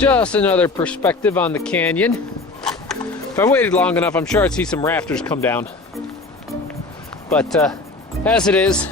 Just another perspective on the canyon. If I waited long enough, I'm sure I'd see some rafters come down. But as it is,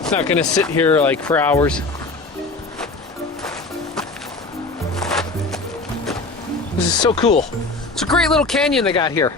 it's not gonna sit here like for hours. This is so cool. It's a great little canyon they got here.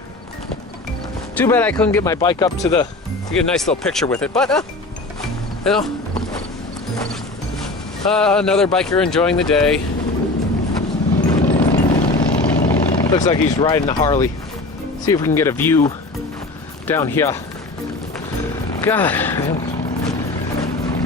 Too bad I couldn't get my bike up to get a nice little picture with it, but you know, another biker enjoying the day. Looks like he's riding a Harley. See if we can get a view down here. God.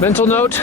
Mental note,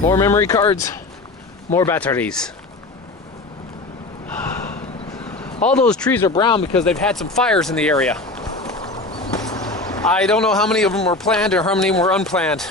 more memory cards, more batteries. All those trees are brown because they've had some fires in the area. I don't know how many of them were planned or how many were unplanned,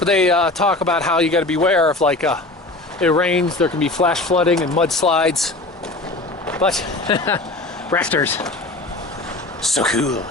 but they talk about how you got to beware if like it rains, there can be flash flooding and mudslides. But rafters, so cool.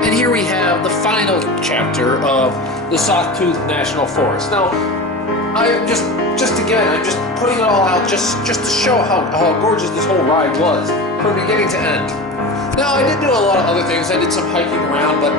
And here we have the final chapter of the Sawtooth National Forest. Now, I'm just putting it all out just to show how gorgeous this whole ride was from beginning to end. Now, I did do a lot of other things. I did some hiking around, but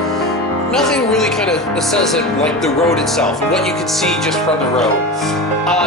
nothing really kind of says it like the road itself and what you can see just from the road.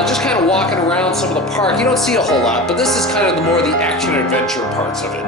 Just kind of walking around some of the park, you don't see a whole lot, but this is kind of the more the action adventure parts of it,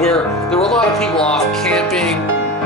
where there were a lot of people off camping,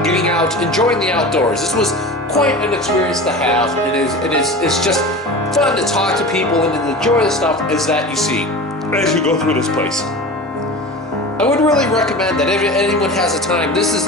getting out, enjoying the outdoors. This was quite an experience to have, and it's just fun to talk to people and to enjoy the stuff as that you see as you go through this place. I would really recommend that if anyone has a time, this is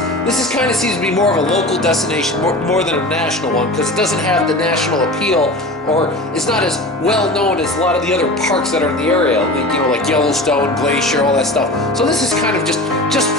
kind of seems to be more of a local destination more than a national one, because it doesn't have the national appeal, or it's not as well known as a lot of the other parks that are in the area, like Yellowstone, Glacier, all that stuff. So this is kind of just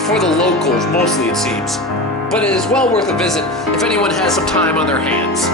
for the locals, mostly it seems. But it is well worth a visit if anyone has some time on their hands.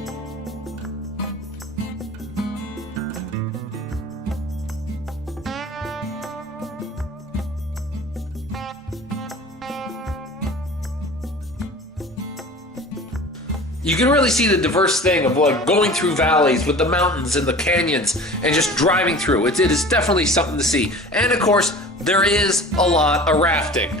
You can really see the diverse thing of like going through valleys with the mountains and the canyons and just driving through. It is definitely something to see. And of course, there is a lot of rafting.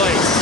place.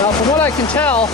Now, from what I can tell,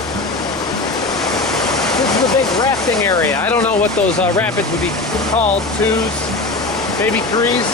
this is a big rafting area. I don't know what those rapids would be called, 2s, maybe 3s.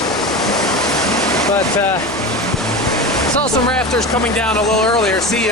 But saw some rafters coming down a little earlier. See,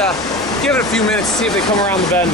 give it a few minutes to see if they come around the bend.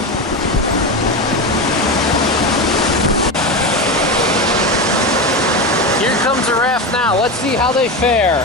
Here comes a raft now. Let's see how they fare.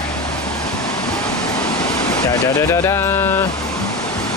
Da da da da da.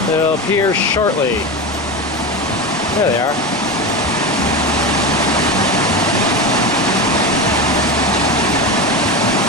They'll appear shortly. There they are.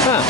Huh.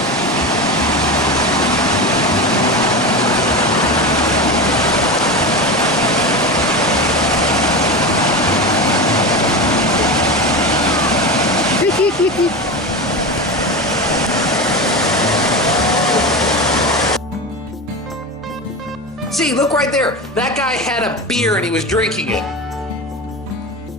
See, look right there. That guy had a beer and he was drinking it.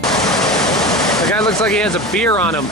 The guy looks like he has a beer on him.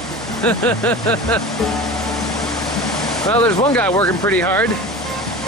Well, there's one guy working pretty hard.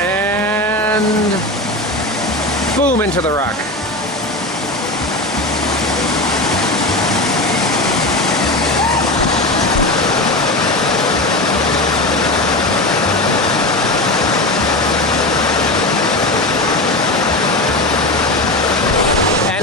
And boom, into the rock.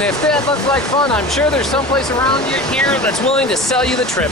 If that looks like fun, I'm sure there's someplace around here that's willing to sell you the trip.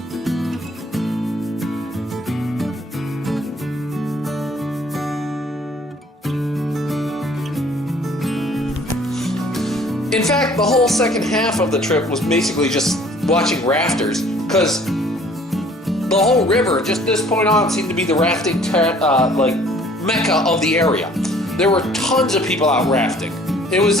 In fact, the whole second half of the trip was basically just watching rafters, because the whole river, just this point on, seemed to be the rafting like mecca of the area. There were tons of people out rafting. It was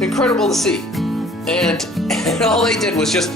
incredible to see, and all they did was just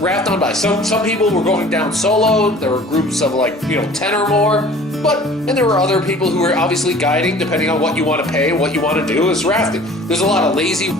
raft on by. Some people were going down solo. There were groups of 10 or more. And there were other people who were obviously guiding, depending on what you want to pay and what you want to do is rafting. There's a lot of lazy,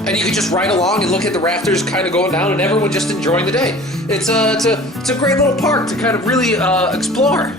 and you could just ride along and look at the rafters kind of going down, and everyone just enjoying the day. It's a great little park to kind of really explore.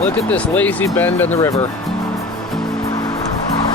Look at this lazy bend in the river.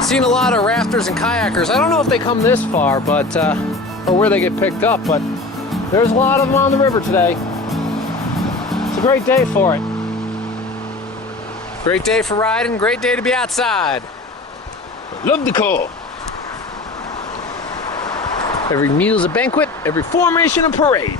Seen a lot of rafters and kayakers. I don't know if they come this far, but or where they get picked up, but there's a lot of them on the river today. It's a great day for it. Great day for riding, great day to be outside. Love the call. Every meal's a banquet, every formation a parade.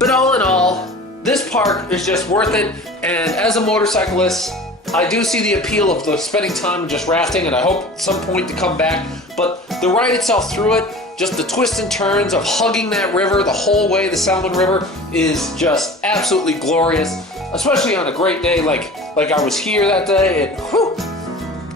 But all in all, this park is just worth it. And as a motorcyclist, I do see the appeal of the spending time just rafting, and I hope at some point to come back. But the ride itself through it, just the twists and turns of hugging that river the whole way, the Salmon River, is just absolutely glorious. Especially on a great day like I was here that day. And whew,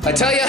I tell you,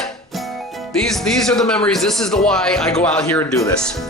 these are the memories. This is the why I go out here and do this.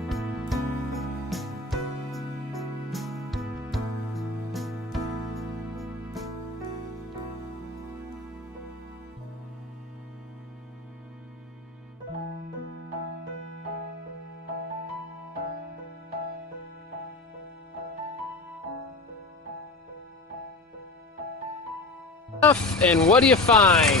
And what do you find?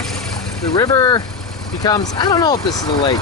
The river becomes, I don't know if this is a lake.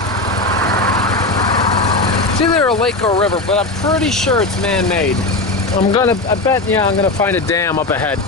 It's either a lake or a river, but I'm pretty sure it's man-made. I bet, yeah, I'm gonna find a dam up ahead.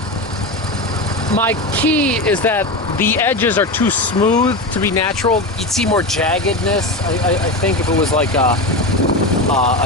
My key is that the edges are too smooth to be natural. You'd see more jaggedness, I think, if it was like a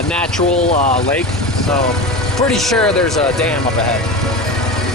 natural lake. So, pretty sure there's a dam up ahead.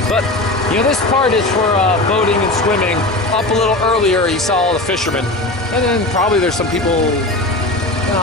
But, you know, this part is for boating and swimming. Up a little earlier, you saw all the fishermen. And then probably there's some people, you know,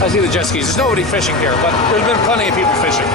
I see the jet skis. There's nobody fishing here, but there's been plenty of people fishing.